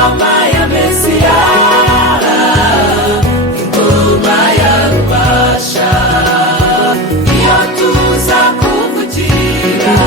ingoma ya Mesiya, ingoma ya Rubasha, iyo tuza kuvukira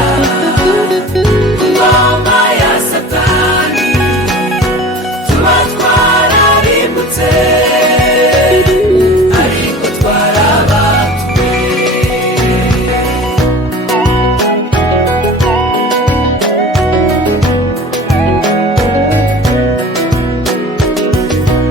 ku ngoma ya Satani, tuba twararimbutse, ariko twarabatuwe.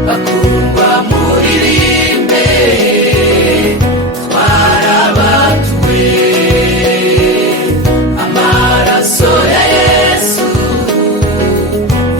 Bakundwa muririmbe, twarabatuwe, amaraso ya Yesu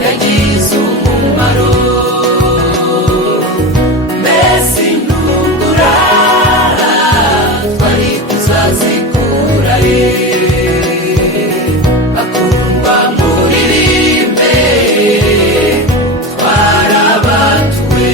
yagize umumaro, mbese intungura twari kuzazikura he? Bakundwa muririmbe, twarabatuwe,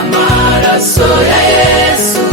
amaraso ya Yesu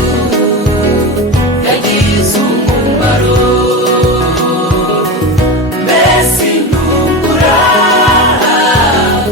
yagize umumaro, mbese intungura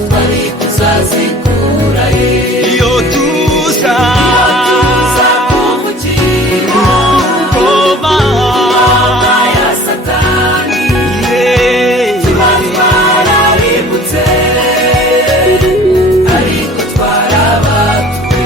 twari kuzazikura he? iyo tuza kuvukira ngoma ya Satani, yeah. tuba twararimbutse, ariko twarabatuwe.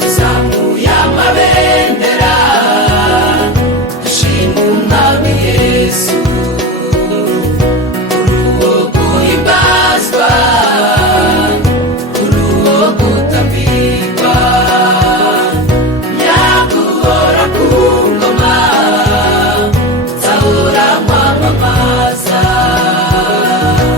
Tuzamuye amabendera, dushima umwami Yesu, kuri uwo guhimbazwa, kuri uwo gutambirwa, nyaguhora ku ngoma, nzahora mwamamaza.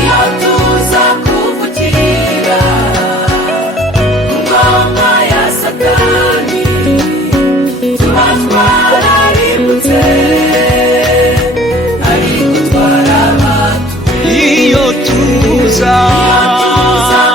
Iyo tuza kuvukira ku ngoma ya Satani, tuba twararimbutse, ariko twarabatuwe. iyo tuza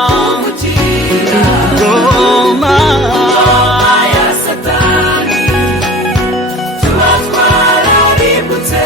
kuvukira ngoma ya Satani, tuba twararimbutse,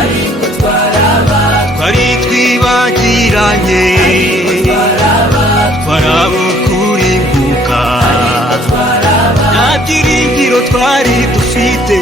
ariko twarabatuwe. twari twibagiranye twarabukurimbuka, nta byiringiro twari dufite,